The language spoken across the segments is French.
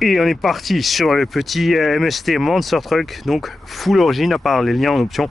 Et on est parti sur le petit MST Monster Truck, donc full origine à part les liens en option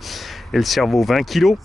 et le cerveau 20 kg.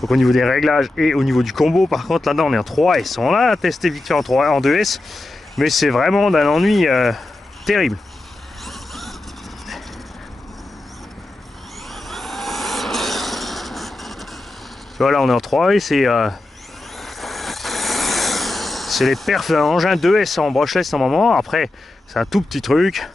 Donc au niveau des réglages et au niveau du combo, par contre là-dedans on est en 3S. On l'a testé vite fait en 3 en 2S, mais c'est vraiment d'un ennui terrible. Voilà, on est en 3S et c'est les perfs d'un engin 2S en brushless en moment. Après, c'est un tout petit truc.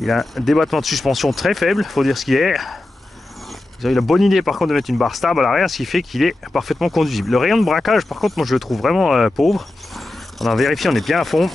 Il a un débattement de suspension très faible, faut dire ce qu'il est. Il a la bonne idée par contre de mettre une barre stable à l'arrière, ce qui fait qu'il est parfaitement conduisible. Le rayon de braquage, par contre, moi je le trouve vraiment pauvre. On a vérifié, on est bien à fond.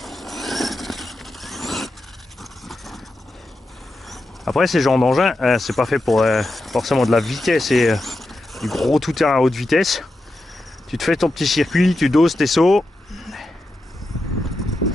Après, ces genres d'engins, c'est pas fait pour forcément de la vitesse et du gros tout-terrain à haute vitesse. Tu te fais ton petit circuit, tu doses tes sauts. Il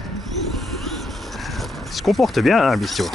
se comporte bien, hein, le bestiau.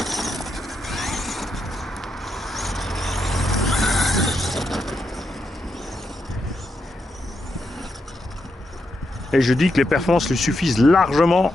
Et je dis que les performances lui suffisent largement.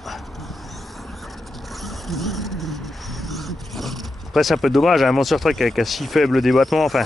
Après, c'est un peu dommage, un Monster Truck avec un si faible débattement. Enfin,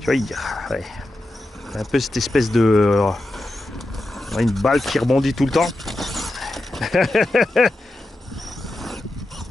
tu vois, il ouais, un peu cette espèce de. Une balle qui rebondit tout le temps.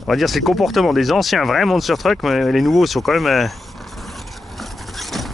On va dire c'est le comportement des anciens vrais Monster Truck, mais les nouveaux sont quand même un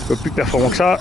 peu plus performants que ça.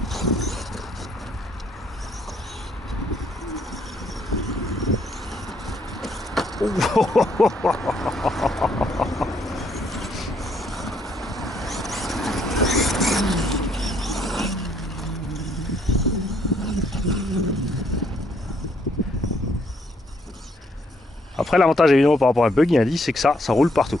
Après, l'avantage évidemment par rapport à un buggy indice, c'est que ça roule partout.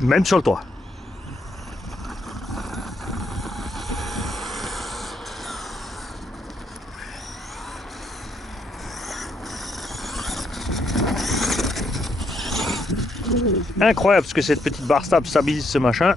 Même sur le toit. Incroyable ce que cette petite barre stable stabilise ce machin.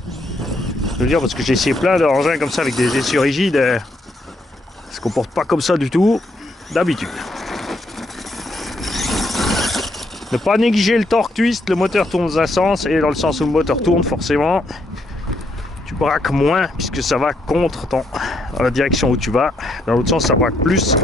Je veux dire, parce que j'ai essayé plein d'engins comme ça avec des essieux rigides. Ça se comporte pas comme ça du tout, d'habitude. Ne pas négliger le torque twist, le moteur tourne dans un sens et dans le sens où le moteur tourne forcément, tu braques moins puisque ça va contre dans la direction où tu vas. Dans l'autre sens ça braque plus,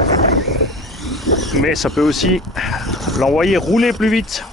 mais ça peut aussi l'envoyer rouler plus vite,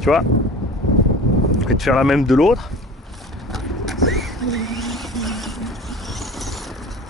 tu vois, et de faire la même de l'autre.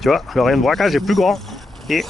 Tu vois, le rayon de braquage est plus grand et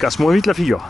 casse moins vite la figure.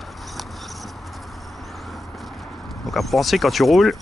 Donc à penser quand tu roules.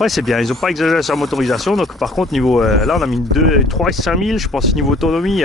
Ouais, c'est bien, ils n'ont pas exagéré sur la motorisation, donc par contre niveau là on a mis 2, 3 et 5000, je pense niveau autonomie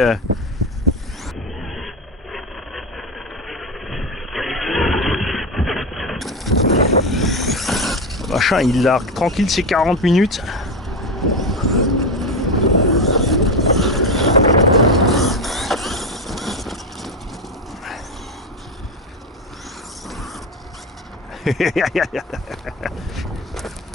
machin, il a tranquille c'est 40 minutes.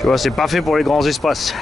Tu vois, c'est pas fait pour les grands espaces.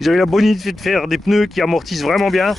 Ils ont eu la bonne idée de faire des pneus qui amortissent vraiment bien.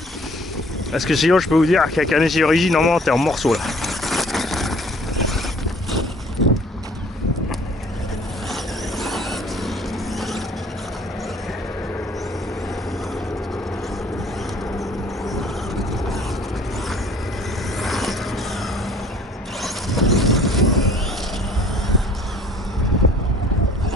Parce que sinon, je peux vous dire qu'avec un essai origine, normalement, t'es en morceaux là.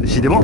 Décidément.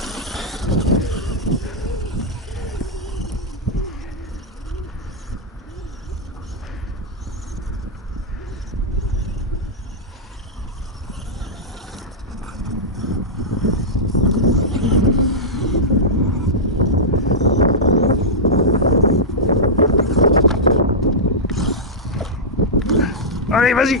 Allez, vas-y.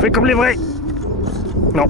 Fais comme les vrais. Non.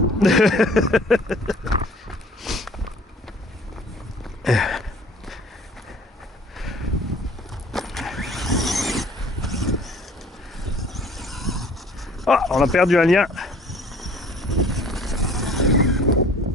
Ah, on a perdu un lien.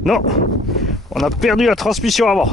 Non, on a perdu la transmission avant.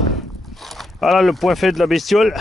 Voilà le point fait de la bestiole.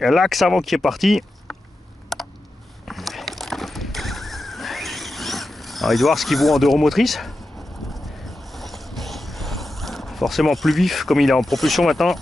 Et l'axe avant qui est parti. Alors il doit voir ce qu'il vaut en deux roues motrices. Forcément plus vif comme il est en propulsion maintenant.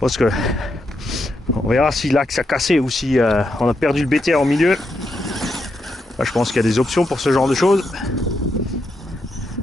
Parce que on verra si l'axe a cassé ou si on a perdu le BTR au milieu. Là, je pense qu'il y a des options pour ce genre de choses.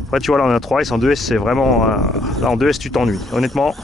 Après tu vois là on a 3S, en 2S c'est vraiment... là en 2S tu t'ennuies honnêtement.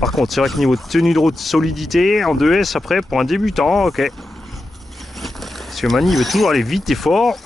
Par contre c'est vrai que niveau tenue de route, solidité, en 2S après pour un débutant, ok. Parce que Mani il veut toujours aller vite et fort.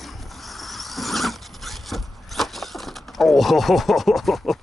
Oh, oh, oh, oh, oh.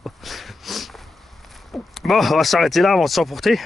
Bon, on va s'arrêter là avant de s'emporter.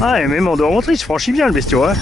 Ah, et même en dehors motrice, franchit bien le bestiau, hein.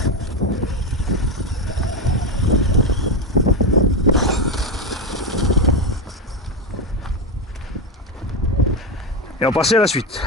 Et on passe à la suite.